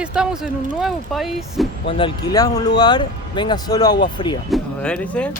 Hoy estamos en un nuevo país. Cuando alquilás un lugar, venga solo agua fría. A ver ese.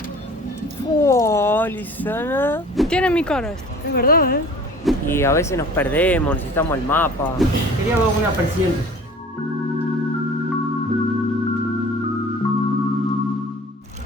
Lisana. Tiene mi cara esto. Es verdad, ¿eh? Y a veces nos perdemos, necesitamos el mapa. Queríamos una presidente.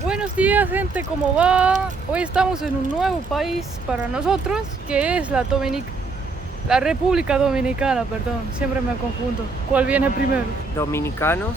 Buenos días, gente, ¿cómo va? Hoy estamos en un nuevo país para nosotros, que es la República Dominicana, perdón, siempre me confundo. ¿Cuál viene primero? Dominicanos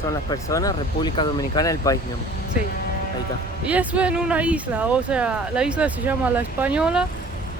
son las personas, República Dominicana el país, mi amor. Sí. Ahí está. Y eso en una isla, o sea, la isla se llama La Española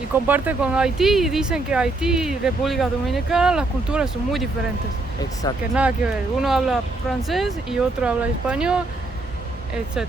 y comparte con Haití, y dicen que Haití y República Dominicana las culturas son muy diferentes. Exacto. Que nada que ver, uno habla francés y otro habla español, etc.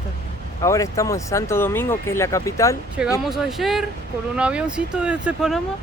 Ahora estamos en Santo Domingo, que es la capital. Llegamos ayer con un avioncito desde Panamá.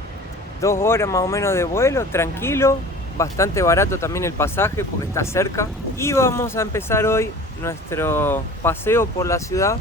2 horas más o menos de vuelo, tranquilo. Bastante barato también el pasaje porque está cerca. Y vamos a empezar hoy nuestro paseo por la ciudad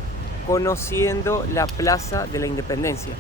conociendo la Plaza de la Independencia,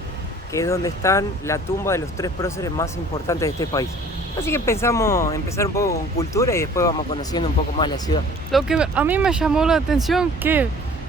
que es donde están la tumba de los 3 próceres más importantes de este país. Así que pensamos empezar un poco con cultura y después vamos conociendo un poco más la ciudad. Lo que a mí me llamó la atención que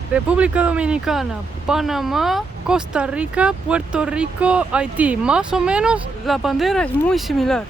República Dominicana, Panamá, Costa Rica, Puerto Rico, Haití, más o menos la bandera es muy similar.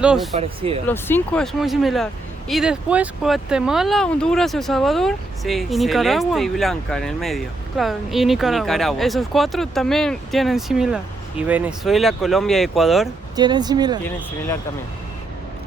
Muy parecida. Los 5 es muy similar. Y después Guatemala, Honduras, El Salvador, Sí, y Nicaragua. celeste y blanca en el medio. Claro, y Nicaragua. Esos 4 también tienen similar. Y Venezuela, Colombia y Ecuador Tienen similar. tienen similar también.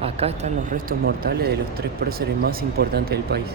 Acá están los restos mortales de los 3 próceres más importantes del país.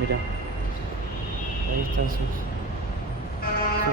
Mirá. Ahí están sus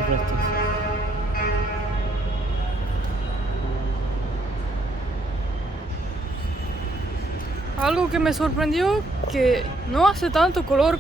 restos. Algo que me sorprendió, que no hace tanto calor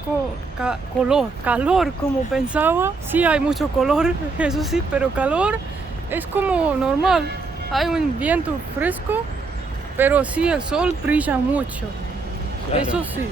como pensaba. Sí hay mucho color, eso sí, pero calor es como normal. Hay un viento fresco, pero sí el sol brilla mucho. Claro. Eso sí.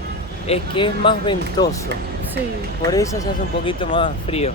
Es que es más ventoso, Sí. por eso se hace un poquito más frío.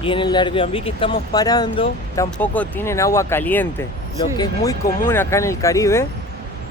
Y en el Airbnb que estamos parando tampoco tienen agua caliente, lo Sí. que es muy común acá en el Caribe.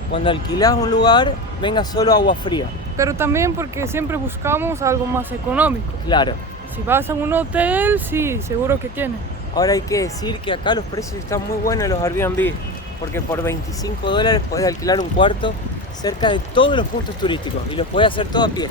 Cuando alquilás un lugar, venga solo agua fría. Pero también porque siempre buscamos algo más económico. Claro. Si vas a un hotel, sí, seguro que tiene. Ahora hay que decir que acá los precios están muy buenos en los Airbnb, porque por $25 podés alquilar un cuarto cerca de todos los puntos turísticos y los podés hacer todo a pie.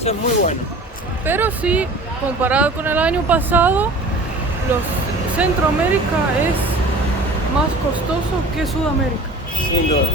Eso es muy bueno. Pero sí, comparado con el año pasado, Centroamérica es más costoso que Sudamérica. Sin duda.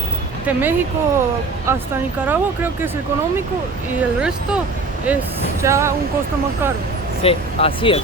De México hasta Nicaragua creo que es económico y el resto es ya un costo más caro. Sí, así es.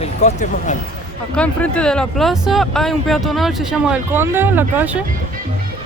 El coste es más alto. Acá enfrente de la plaza hay un peatonal, se llama El Conde, la calle.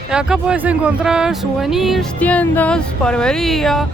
Y acá puedes encontrar souvenirs, tiendas, barbería,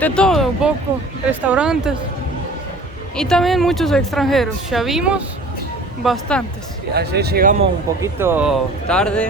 de todo un poco, restaurantes. Y también muchos extranjeros, ya vimos bastantes. Ayer llegamos un poquito tarde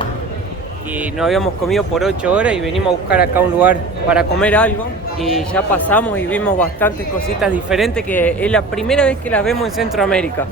y no habíamos comido por 8 horas y venimos a buscar acá un lugar para comer algo y ya pasamos y vimos bastantes cositas diferentes que es la primera vez que las vemos en Centroamérica.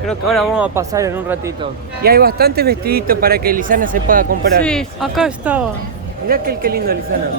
Creo que ahora vamos a pasar en un ratito. Y hay bastantes vestiditos para que Lisana se pueda comprar. Sí, acá estaba. Mirá qué lindo, Lisana.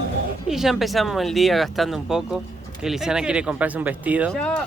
Y ya empezamos el día gastando un poco, que Lisana quiere comprarse un vestido. Ya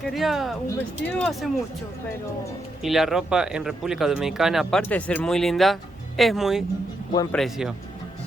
quería un vestido hace mucho, pero Y la ropa en República Dominicana, aparte de ser muy linda, es muy buen precio.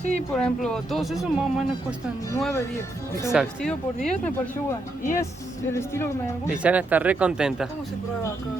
sí, por ejemplo, todos esos más o menos cuestan 9, 10. O sea, Exacto. un vestido por 10 me pareció bueno. Y es el estilo que me gusta. Lisana está re contenta. ¿Cómo se prueba acá?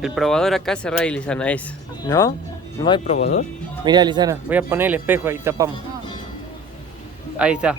El probador acá es cerrado y Lisana es. ¿No? ¿No hay probador? Mirá, Lisana, voy a poner el espejo ahí, tapamos. Ah, Ahí está.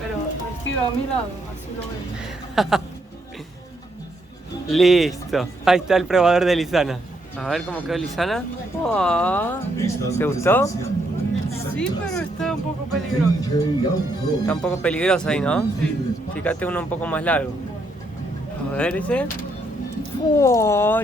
pero vestido a mi lado, así lo ven. Listo. Ahí está el probador de Lisana. A ver cómo quedó Lisana. Oh, ¿te gustó? Sí, pero está un poco peligroso. Está un poco peligroso ahí, ¿no? Sí. Fíjate uno un poco más largo. A ver ese.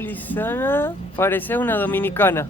Lisana. Parece una dominicana.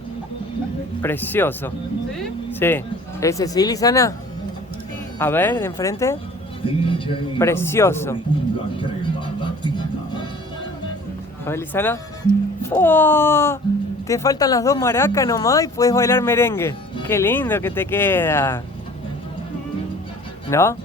Precioso. ¿Sí? Sí. ¿Ese sí, Lisana? A ver, de enfrente. Precioso. A ver, Lisana. Te faltan las 2 maracas nomás y puedes bailar merengue. Qué lindo que te queda. ¿No?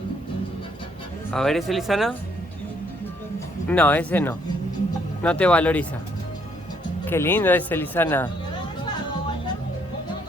A ver, ¿ese, Lisana? No, ese no. No te valoriza. Qué lindo ese, Lisana.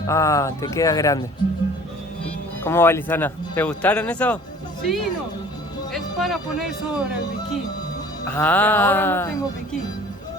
Ah, te queda grande. ¿Cómo va, Lisana? ¿Te gustaron eso? Sí, no. Es para poner sobre el bikini. Ah. Ahora no tengo bikini.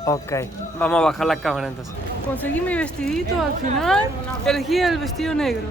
Ok, vamos a bajar la cámara entonces. Conseguí mi vestidito al final. Elegí el vestido negro.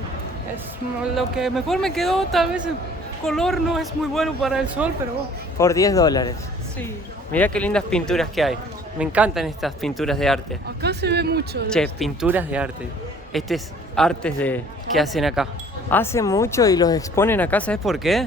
Es lo que mejor me quedó. Tal vez el color no es muy bueno para el sol, pero bueno. Por $10. Sí. Mirá qué lindas pinturas que hay. Me encantan estas pinturas de arte. Acá se ve mucho. Che, pinturas de arte. Este es artes que hacen acá. Hacen mucho y los exponen acá, ¿sabes por qué?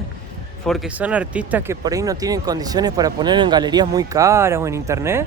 Porque son artistas que por ahí no tienen condiciones para ponerlo en galerías muy caras o en internet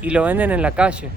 y lo venden en la calle.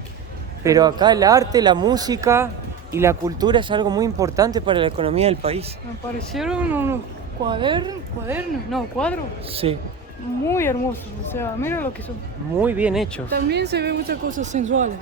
Pero acá el arte, la música y la cultura es algo muy importante para la economía del país. Me aparecieron unos cuadros. Sí, Muy hermosos. O sea, mira lo que son. muy bien hechos. También se ven muchas cosas sensuales.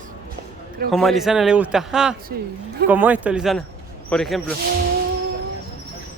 Creo Como a que- Lisana le gusta. ¡Ah! Sí. Como esto, Lisana, por ejemplo.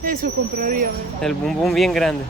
Eso compraría, ¿verdad? El bum bum bien grande.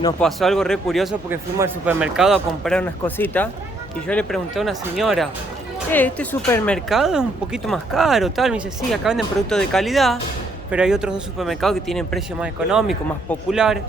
Nos pasó algo re curioso porque fuimos al supermercado a comprar unas cositas y yo le pregunté a una señora, este supermercado es un poquito más caro, tal. Me dice, sí, acá venden productos de calidad, pero hay otros dos supermercados que tienen precio más económico, más popular.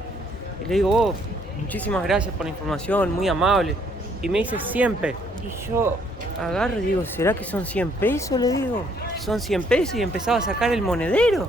Y le digo, oh, muchísimas gracias por la información, muy amable. Y me dice, siempre. Y yo agarro y digo, ¿será que son 100 pesos? Le digo, son 100 pesos y empezaba a sacar el monedero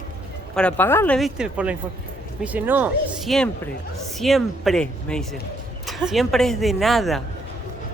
para pagarle, ¿viste? Por la información. Me dice, no, siempre, me dice. Siempre es de nada.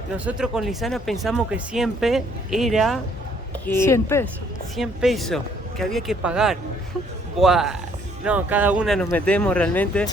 Nosotros con Lisana pensamos que siempre era que 100 pesos. 100 pesos que había que pagar. Buah. No, cada una nos metemos realmente.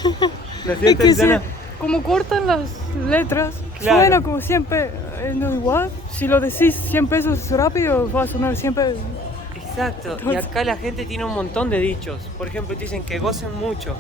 ¿No es cierto, Lisana? Como cortan las letras, Claro. suena como siempre no igual. Si lo decís 100 pesos rápido, va a sonar siempre. Exacto, y acá la gente tiene un montón de dichos. Por ejemplo, te dicen que gocen mucho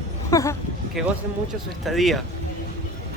su estadía.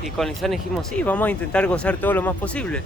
Y con Lisana dijimos, sí, vamos a intentar gozar todo lo más posible.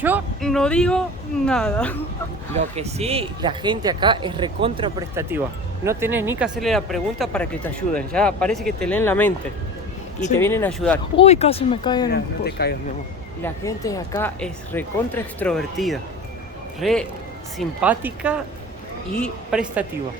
Yo no digo nada. Lo que sí, la gente acá es recontra prestativa. No tenés ni que hacerle la pregunta para que te ayuden. Ya parece que te leen la mente y Sí. te vienen a ayudar. Uy, casi me cae en Mira, el no te pozo. caigas, mi amor. La gente de acá es recontra extrovertida, re simpática y prestativa.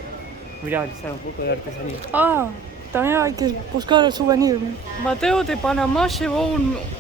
Mirá, Lisana, un poco de artesanía. Ah, también hay que buscar el souvenir. Mateo de Panamá llevó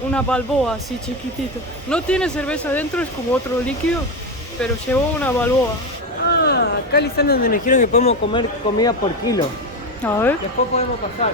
una balboa así chiquitito. No tiene cerveza adentro, es como otro líquido, pero llevó una balboa. Ah, acá Lisana donde nos dijeron que podemos comer comida por kilo. A ver. Después podemos pasar.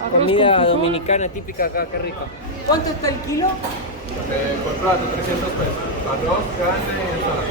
Arroz Comida con frijol. dominicana típica acá, qué rica. ¿Cuánto está el kilo? Por plato, 300 pesos. Arroz, carne y ensalada.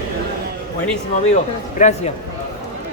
Buenísimo, amigo. Gracias.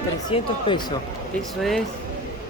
300 pesos. Eso es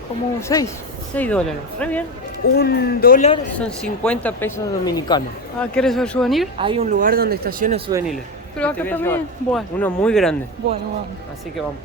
Como 6. $6. Re bien. $1 son 50 pesos dominicanos. Ah, ¿quieres el souvenir? Hay un lugar donde estacionan souvenirs. Pero que te acá voy a también. llevar. Bueno, Uno muy grande. bueno, vamos. Así que vamos.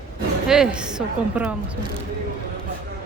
Eso compramos.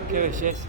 Qué belleza.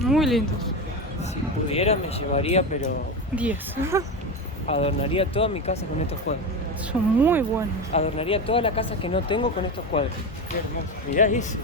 Muy lindos. Si pudiera me llevaría, pero 10. adornaría toda mi casa con estos cuadros. Son muy buenos. Adornaría toda la casa que no tengo con estos cuadros. Qué hermoso. Mirá ese.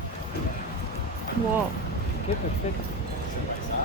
Wow. Qué perfecto.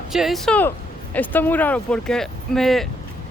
Che, eso está muy raro porque me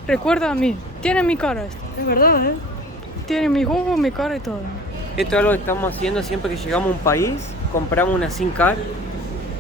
recuerda a mí. Tiene mi cara esto. Es verdad, ¿eh? Tiene mi ojos, mi cara y todo. Esto es algo que estamos haciendo siempre que llegamos a un país. Compramos una SIM card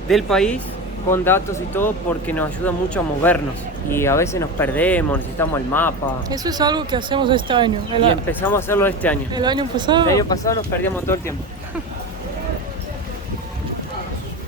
del país con datos y todo porque nos ayuda mucho a movernos. Y a veces nos perdemos, necesitamos el mapa. Eso es algo que hacemos este año. Y empezamos a hacerlo este año. El año pasado. El año pasado nos perdíamos todo el tiempo.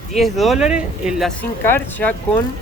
$10 en la SIM card ya con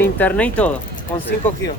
internet y todo, con 5 GB.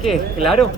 ¿Qué es? ¿Claro?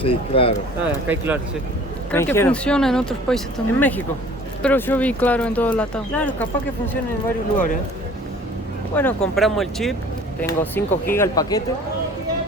Sí, claro. Ah, acá hay claro, sí. Creo Me que dijeron. funciona en otros países En también. México. Pero yo vi claro en todo Latam. Claro, capaz que funciona en varios lugares. Bueno, compramos el chip, tengo 5 GB el paquete,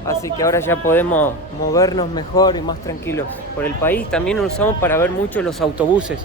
así que ahora ya podemos movernos mejor y más tranquilos por el país. También lo usamos para ver mucho los autobuses,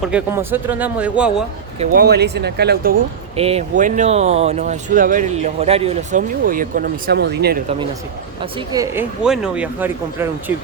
Porque como nosotros andamos de guagua, que guagua le dicen acá al autobús, es bueno, nos ayuda a ver los horarios de los ómnibus y economizamos dinero también así. Así que es bueno viajar y comprar un chip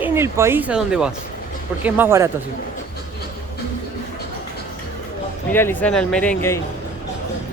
en el país a donde vas, porque es más barato así. Mira, Lisana, el merengue ahí.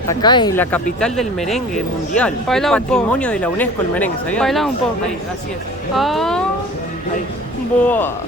Acá es la capital del merengue mundial. Baila es un poco. patrimonio de la UNESCO el merengue, ¿sabías? Baila un poco. Ahí, así es. Ah, Ahí. buah.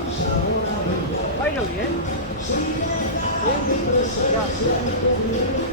Bailo bien.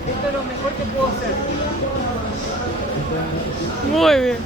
Esto es lo mejor que puedo hacer. Muy bien.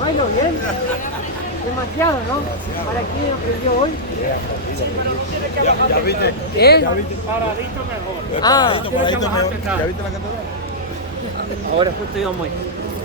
Bailo bien. Demasiado, ¿no? ¿Para quién aprendió hoy? Ya viste. ¿Eh? Paradito mejor. Ah, Paradito mejor. ¿Ya viste la catedral? ahora justo íbamos ahí.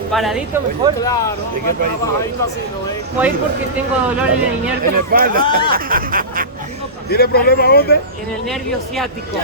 Paradito mejor. Claro, ¿de qué país tú así, no es? Voy a ir porque tengo dolor en el En la nervio. espalda. ¿Tiene problema dónde? En el nervio ciático.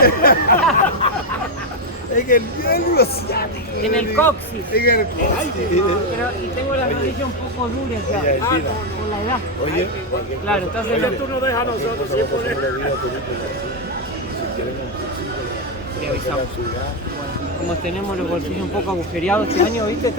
En el nervio ciático. En el coxis. En el coxis. Pero y tengo las rodillas un poco duras ya. Oye, Argentina. Con la edad. Oye, Claro, entonces tú no dejas a nosotros siempre. le avisamos. Como tenemos los bolsillos un poco agujereados este año, ¿viste?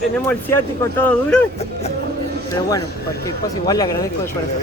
Tenemos el ciático todo duro. Pero bueno, cualquier cosa igual le agradezco de corazón.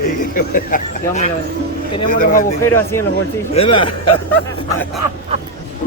Tenemos los agujeros así en los bolsillos. ¿Verdad?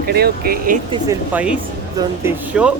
Creo que este es el país donde yo,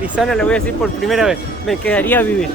Lisana, lo voy a decir por primera vez, me quedaría a vivir.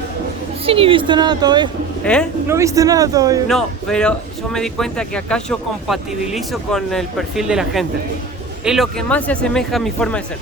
Sí, ni he visto nada todavía. ¿Eh? No he visto nada todavía. No, pero yo me di cuenta que acá yo compatibilizo con el perfil de la gente. Es lo que más se asemeja a mi forma de ser.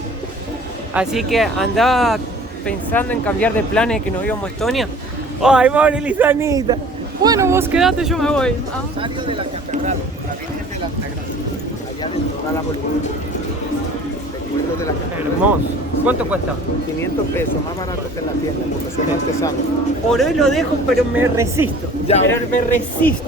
Así que andaba pensando en cambiar de planes que nos íbamos a Estonia. ¡Ay, pobre Lisanita! Bueno, vos quedate, yo me voy. Ah. Rosario de la Catedral, la Virgen de la Altagracia, allá dentro de la Bolívar. Recuerdo de la catedral. Hermoso. ¿Cuánto cuesta? 500 pesos, más barato que en la tienda, porque son artesanos. Por hoy lo dejo, pero me resisto. Ya. Pero me resisto.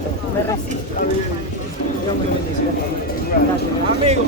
Amigo.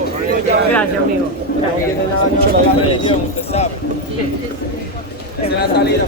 Gracias, amigo. Gracias. Mucho la diferencia, usted sabe. Esa es la salida.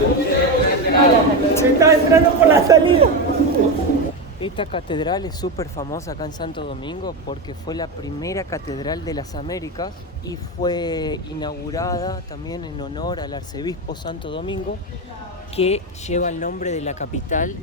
Se está entrando por la salida. Esta catedral es súper famosa acá en Santo Domingo porque fue la primera catedral de las Américas y fue inaugurada también en honor al arzobispo Santo Domingo, que lleva el nombre de la capital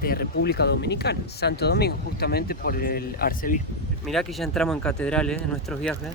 de República Dominicana, Santo Domingo, justamente por el arzobispo. Mirá que ya entramos en catedrales en nuestros viajes,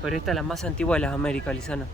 pero esta es la más antigua de las Américas, Lisana.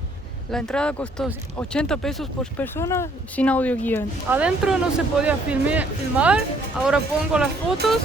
La entrada costó 80 pesos por persona sin audio guía. Adentro no se podía filmar, ahora pongo las fotos.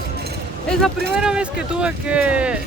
Es la primera vez que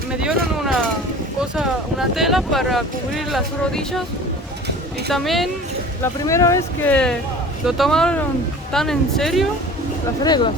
me dieron una tela para cubrir las rodillas. Y también la primera vez que lo tomaron tan en serio las reglas.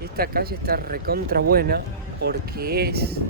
Esta calle está recontra buena porque es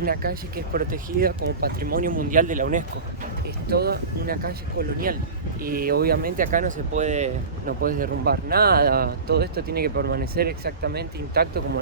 una calle que es protegida como Patrimonio Mundial de la UNESCO. Es toda una calle colonial y obviamente acá no puedes derrumbar nada. Todo esto tiene que permanecer exactamente intacto como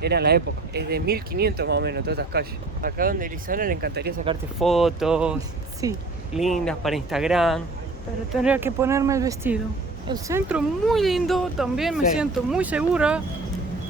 era en la época. Es de 1500 más o menos todas estas calles. Acá donde Lisana le encantaría sacarte fotos Sí, lindas para Instagram. pero tendría que ponerme el vestido. El centro muy lindo, también me Sí. siento muy segura.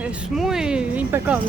Es muy impecable.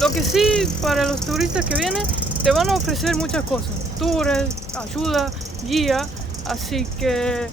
Lo que sí, para los turistas que vienen, te van a ofrecer muchas cosas. Tours, ayuda, guía. Así que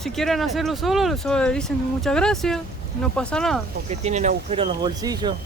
si quieren hacerlo solo le dicen muchas gracias, no pasa nada. Porque tienen agujeros en los bolsillos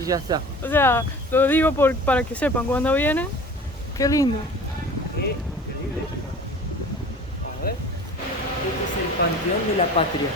y ya está. O sea, lo digo para que sepan cuando vienen. Qué lindo. Qué increíble. A ver. Este es el Panteón de la Patria.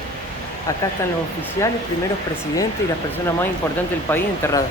Acá están los oficiales, primeros presidentes y las personas más importantes del país enterradas.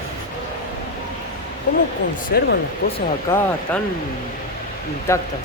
¿Cómo conservan las cosas acá tan intactas?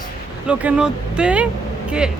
Lo que noté que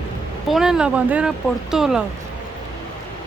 ponen la bandera por todos lados.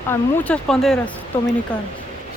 Hay muchas banderas dominicanas.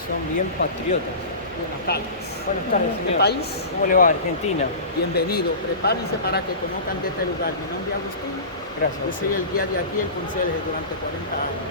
Son bien patriotas. Buenas tardes. Buenas tardes, ¿Qué señor. país? ¿Cómo le va, Argentina? Bienvenido. Prepárense para que conozcan de este lugar. Mi nombre es Agustín. Gracias. Yo soy el guía de aquí, el conserje durante 40 años.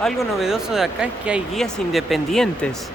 Algo novedoso de acá es que hay guías independientes.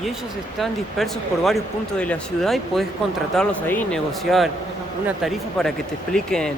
y ellos están dispersos por varios puntos de la ciudad y podés contratarlos ahí y negociar una tarifa para que te expliquen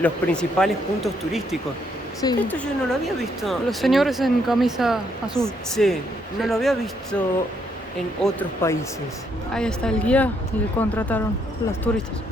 los principales puntos turísticos. Sí. Esto yo no lo había visto. Los señores en camisa azul. Sí, no lo había visto en otros países. Ahí está el guía y le contrataron los turistas.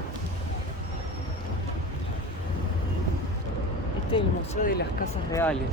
Este es el Museo de las Casas Reales.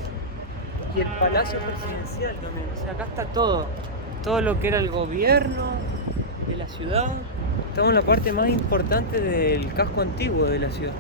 Y el Palacio Presidencial también. O sea, acá está todo. Todo lo que era el gobierno de la ciudad. Estamos en la parte más importante del casco antiguo de la ciudad.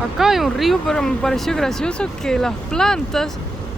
Acá hay un río, pero me pareció gracioso que las plantas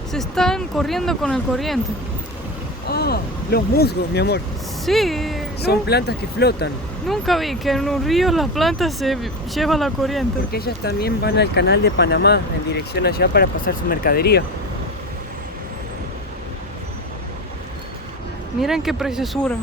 se están corriendo con el corriente. Ah, los musgos, mi amor. Sí, Son plantas que flotan. nunca vi que en un río las plantas se llevan la corriente. Porque ellas también van al canal de Panamá en dirección allá para pasar su mercadería. Miren qué preciosura.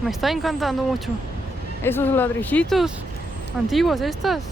Me está encantando mucho. Esos ladrillitos antiguos estas.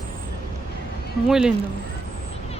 Muy lindo.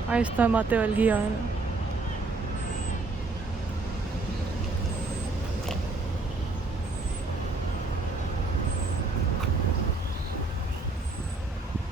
Ahí está Mateo el guía. ¿Verdad?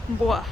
Buah.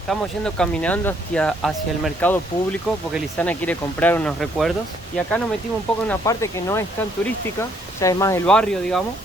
Estamos yendo caminando hacia el mercado público porque Lisana quiere comprar unos recuerdos. Y acá nos metimos un poco en una parte que no es tan turística, o sea, es más del barrio, digamos.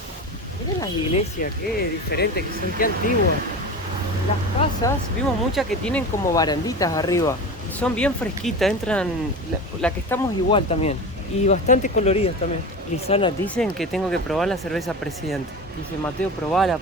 Miren las iglesias, qué diferentes que son, qué antiguas. Las casas, vimos muchas que tienen como baranditas arriba. Y son bien fresquitas, entran, la que estamos igual también. Y bastante coloridas también. Lisana, dicen que tengo que probar la cerveza Presidente. Dice, Mateo, probala.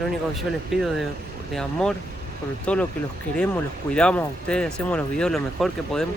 Lo único que yo les pido de amor, por todo lo que los queremos, los cuidamos a ustedes, hacemos los videos lo mejor que podemos.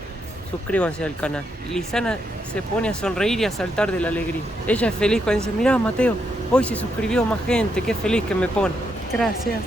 Suscríbanse al canal. Lisana se pone a sonreír y a saltar de la alegría. Ella es feliz cuando dice, mirá Mateo, hoy se suscribió más gente, qué feliz que me pone. Gracias.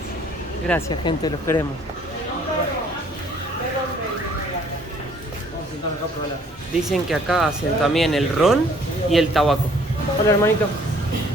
Gracias gente, los queremos. Dicen que acá hacen también el ron y el tabaco. Hola hermanito,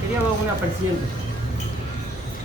quería ver una Presidente.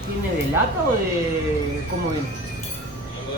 ¿Tiene de lata o de... cómo viene?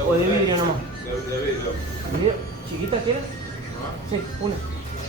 ¿O de vidrio nomás? De vidrio. ¿Vidrio? ¿Chiquita quieres? Sí, una.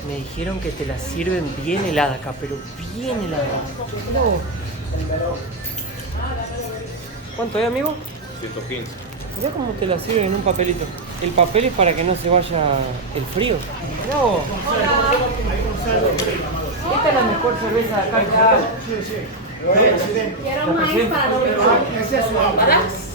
Me dijeron que te la sirven bien helada acá, pero bien helada. No. ¿Cuánto es, amigo? 115. Mirá cómo te la sirven en un papelito. El papel es para que no se vaya el frío. Mirá vos. Esta es la mejor cerveza de acá. Quiero más para Ese es suave.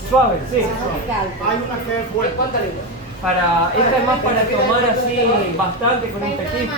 Suave, sí. Hay una que es fuerte. Esta es más para tomar así bastante con un pellizco.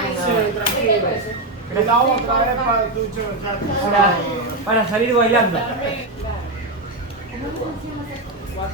Y la otra es para tu Para salir bailando.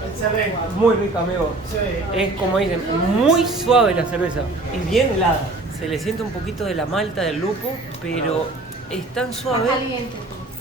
Excelente. Muy rica, amigo. Sí. Es como dicen, muy suave la cerveza y bien helada. Se le siente un poquito de la malta del lupo, pero es tan suave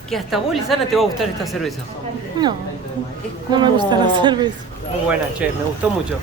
que hasta vos, Lisana, te va a gustar esta cerveza. No, no me gusta la cerveza. Muy buena, che, me gustó mucho.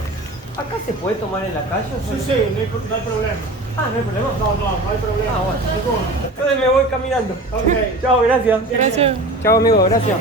¿Acá se puede tomar en la calle? Sí, sí, no hay problema. Ah, no hay problema. No hay problema. Ah, bueno. Entonces me voy caminando. Ok. Chao, gracias. Gracias. Chao, amigo, gracias.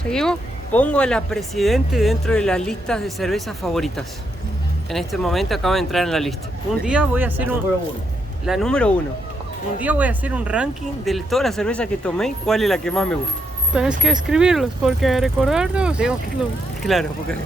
¿Seguimos? Pongo a la Presidente dentro de las listas de cervezas favoritas. En este momento acaba de entrar en la lista. Un día voy a hacer la número uno. Un día voy a hacer un ranking de todas las cervezas que tomé y cuál es la que más me gusta. Tenés que escribirlos porque recordarlos. Tengo que... Claro, porque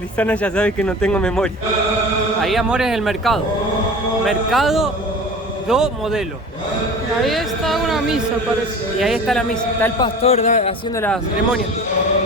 Lisana ya sabe que no tengo memoria. Ahí, amor, es el mercado. Mercado do Modelo. Ahí está una misa, parece. Y ahí está la misa. Está el pastor haciendo la ceremonia.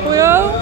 Cuidado.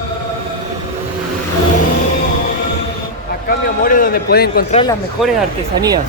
Acá, mi amor, es donde puede encontrar las mejores artesanías.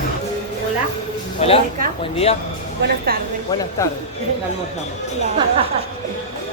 Hola. Hola, Mónica. buen día. Buenas tardes. Buenas tardes. Ya almorzamos.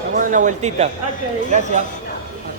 Vamos a dar una vueltita. Gracias.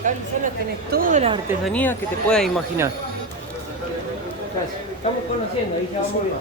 Acá en Lisana tenés todas las artesanías que te puedas imaginar. Gracias. Estamos conociendo, ahí ya vamos bien.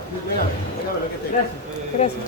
Gracias. Gracias.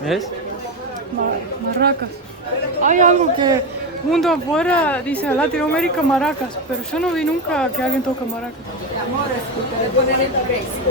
¿Ves? Maracas. Hay algo que mundo afuera dice Latinoamérica maracas, pero yo no vi nunca que alguien toca maracas. Amores, pueden poner el precio.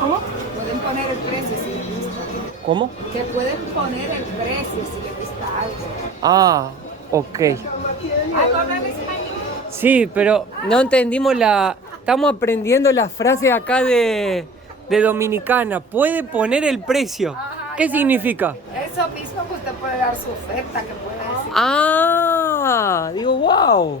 ¿Cómo? Pueden poner el precio si les gusta. ¿Cómo? Que pueden poner el precio si les gusta algo. Ah, ok. ¿Algo hablan español? Sí, pero no entendimos la... Estamos aprendiendo las frases acá de Dominicana. Puede poner el precio. ¿Qué significa? Eso mismo que usted puede dar su oferta, que puede decir. Ah, digo, wow.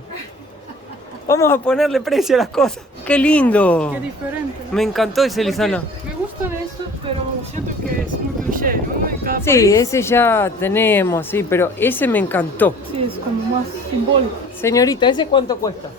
Vamos a ponerle precio a las cosas. ¡Qué lindo! Qué diferente. Me encantó ese, Lisana. Me gustan estos, pero siento que es muy cliché, ¿no? En cada Sí, país. ese ya tenemos, sí, pero ese me encantó. Sí, es como más simbólico. Señorita, ¿ese cuánto cuesta?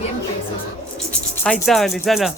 100 pesos. Ahí está, Lisana.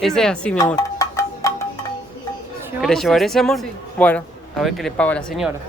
Ese es así, mi amor. ¿Querés Llevamos llevar este- ese, amor? Sí. Bueno, a ver qué le pago a la señora.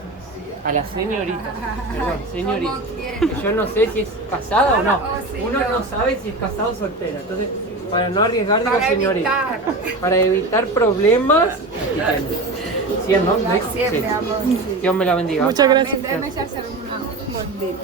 A la señorita. Perdón, señorita. ¿Cómo quiere? Yo no sé si es casada o no. Oh, sí, Uno no. no sabe si es casado o soltera. Entonces, para no arriesgar, digo Para señorita. evitar. Para evitar problemas. 100, ¿no? La 100, Sí. mi amor. Sí. Dios me la bendiga. Muchas gracias. Déjame echarse una gordita.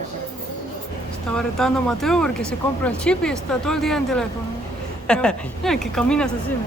Estaba retando a Mateo porque se compra el chip y está todo el día en teléfono. Que caminas así, ¿no?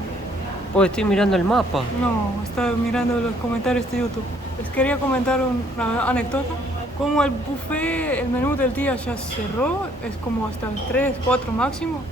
Pues estoy mirando el mapa. No, estaba mirando los comentarios de YouTube. Les quería comentar una anécdota. Como el buffet, el menú del día ya cerró, es como hasta las 3, 4 máximo.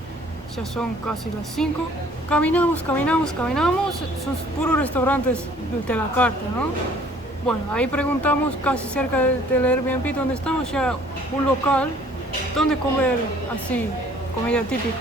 Ya son casi las 5. Caminamos, son puros restaurantes de la carta, ¿no? Bueno, ahí preguntamos casi cerca del Airbnb donde estamos ya un local donde comer así, comida típica.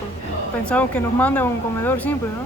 Pensamos que nos manda un comedor simple, ¿no?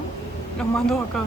Nos mandó acá.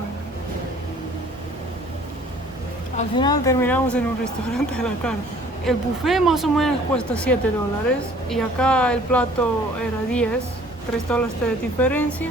Al final terminamos en un restaurante de la carta. El buffet más o menos cuesta $7 y acá el plato era 10, $3 de diferencia.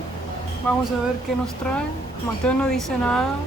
Vamos a ver qué nos trae. Mateo no dice nada,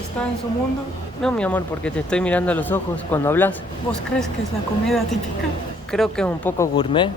está en su mundo. No, mi amor, porque te estoy mirando a los ojos cuando hablas. ¿Vos crees que es la comida típica? Creo que es un poco gourmet.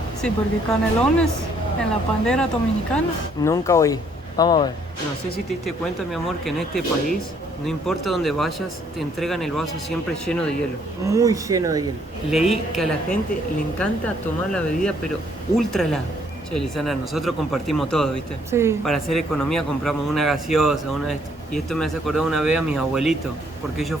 Sí, porque canelones en la bandera dominicana. Nunca oí. Vamos a ver. No sé si te diste cuenta, mi amor, que en este país, no importa dónde vayas, te entregan el vaso siempre lleno de hielo. Muy lleno de hielo. Leí que a la gente le encanta tomar la bebida, pero ultra helada. Che, Lisana, nosotros compartimos todo, ¿viste? Sí. Para hacer economía compramos una gaseosa, una de esto. Y esto me hace acordar una vez a mis abuelitos, porque ellos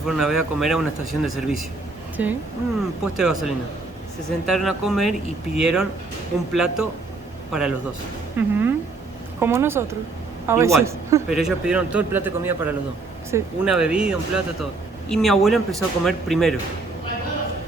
fueron una vez a comer a una estación de servicio. Sí. Puesto de gasolina. Se sentaron a comer y pidieron un plato para los dos. Ujú. Como nosotros. A Igual, veces. pero ellos pidieron todo el plato de comida para los dos. Sí. Una bebida, un plato, todo. Y mi abuelo empezó a comer primero.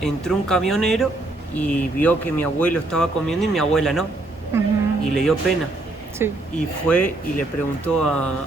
Entró un camionero y vio que mi abuelo estaba comiendo y mi abuela no. Ujú. Y le dio pena. Sí. Y fue y le preguntó a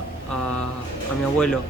mi abuelo,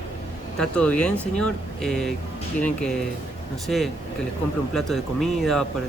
¿está todo bien, señor? ¿Quieren que, no sé, que les compre un plato de comida para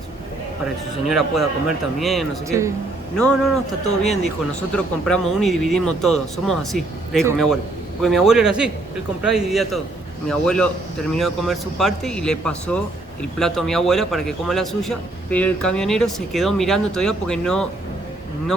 que su señora pueda comer también? No sé qué. Sí. No, está todo bien, dijo. Nosotros compramos uno y dividimos todo. Somos así, le dijo Sí. mi abuelo. Porque mi abuelo era así, él compraba y dividía todo. Mi abuelo terminó de comer su parte y le pasó el plato a mi abuela para que coma la suya, pero el camionero se quedó mirando todavía porque no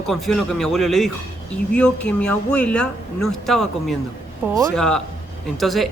confió en lo que mi abuelo le dijo. Y vio que mi abuela no estaba comiendo. ¿Por? O sea, entonces,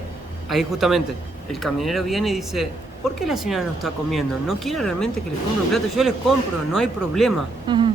ahí justamente, el camionero viene y dice, ¿por qué la señora no está comiendo? ¿No quiere realmente que les compre un plato? Yo les compro, no hay problema. Ujú.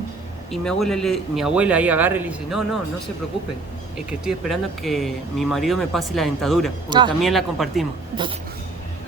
Y mi abuela ahí agarra y le dice, no se preocupe, es que estoy esperando que mi marido me pase la dentadura, porque Ah. también la compartimos.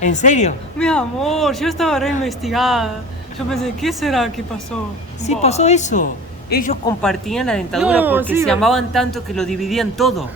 ¿En serio? Mi amor, yo estaba reinvestigada. Yo pensé, ¿qué será que pasó? Sí, Buah. pasó eso. Ellos compartían la dentadura No, porque sí, se amaban tanto que lo dividían todo.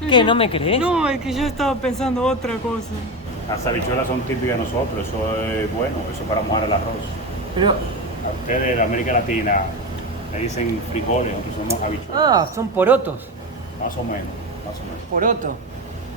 ¿Qué? ¿No me crees? No, es que yo estaba pensando otra cosa. Las habichuelas son típicas de nosotros, eso es bueno, eso para mojar el arroz. Pero, A ustedes de América Latina le dicen frijoles, nosotros somos habichuelas. son porotos. Más o menos, más o menos. Poroto.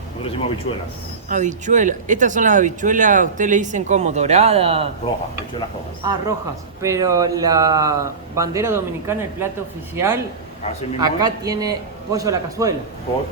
Nosotros decimos habichuelas Habichuelas. Estas son las habichuelas, ustedes le dicen como doradas. rojas, habichuelas rojas. Ah, rojas. Pero la bandera dominicana, el plato oficial, Así mismo, acá tiene pollo a la cazuela.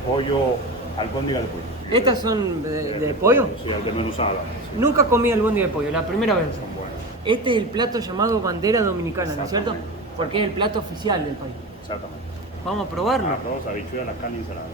pollo, albóndiga de pollo. ¿Estas son de pollo? Sí, al desmenuzada. Sí, Nunca comí albóndiga de pollo, la primera vez. son buenas. Este es el plato llamado bandera dominicana, ¿no es cierto? Exactamente. Porque es el plato oficial del país. Exactamente. Vamos a probarlo. Arroz, habichuelas, carne y ensalada.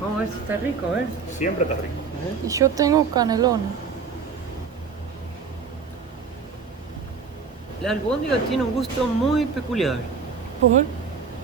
Vamos a ver si está rico, a ver. Siempre está rico. Y yo tengo canelones. La albóndiga tiene un gusto muy peculiar. ¿Por?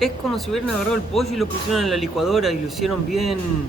Es como si hubieran agarrado el pollo y lo pusieron en la licuadora y lo hicieron bien,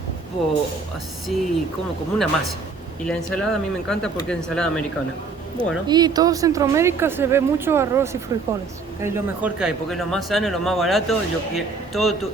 así, como una masa. Y la ensalada a mí me encanta porque es ensalada americana. Bueno, Y todo Centroamérica se ve mucho arroz y frijoles. es lo mejor que hay, porque es lo más sano, lo más barato, lo que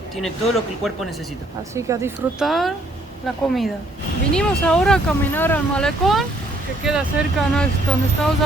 tiene todo lo que el cuerpo necesita. Así que a disfrutar la comida. Vinimos ahora a caminar al malecón, que queda cerca, ¿no? Es donde estamos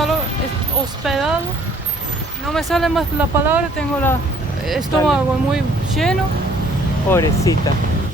hospedados. No me sale más la palabra, tengo el estómago muy lleno. Pobrecita.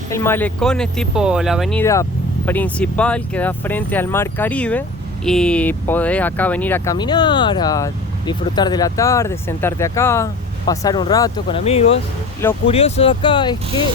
El malecón es tipo la avenida principal que da frente al mar Caribe y podés acá venir a caminar, a disfrutar de la tarde, sentarte acá, pasar un rato con amigos. Lo curioso de acá es que...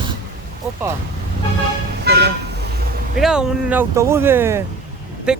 ¡Opa! Mirá, un autobús de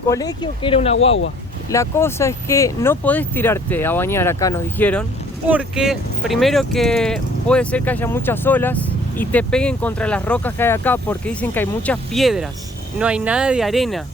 colegio que era una guagua. La cosa es que no podés tirarte a bañar acá, nos dijeron, porque primero que puede ser que haya muchas olas y te peguen contra las rocas que hay acá, porque dicen que hay muchas piedras, no hay nada de arena.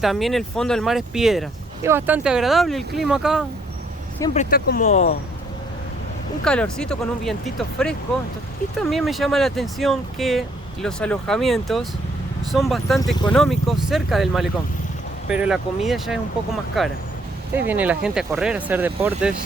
También el fondo del mar es piedras. Es bastante agradable el clima acá, siempre está como un calorcito con un vientito fresco. Y también me llama la atención que los alojamientos son bastante económicos cerca del malecón, pero la comida ya es un poco más cara. Ahí viene la gente a correr, a hacer deportes,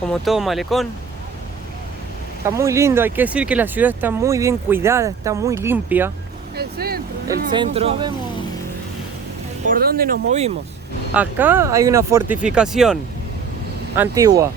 como todo malecón. Está muy lindo, hay que decir que la ciudad está muy bien cuidada, está muy limpia. El centro. El centro. No sabemos. ¿Por dónde nos movimos? Acá hay una fortificación antigua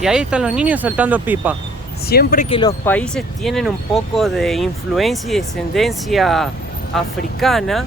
y ahí están los niños saltando pipa. Siempre que los países tienen un poco de influencia y descendencia africana,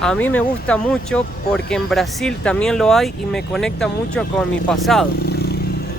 a mí me gusta mucho porque en Brasil también lo hay y me conecta mucho con mi pasado.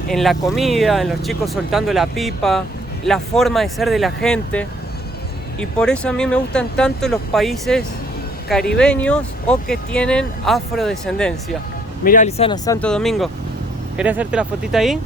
En la comida, en los chicos soltando la pipa, la forma de ser de la gente. Y por eso a mí me gustan tanto los países caribeños o que tienen afrodescendencia. Mirá, Lisana, Santo Domingo. ¿Querés hacerte la fotita ahí?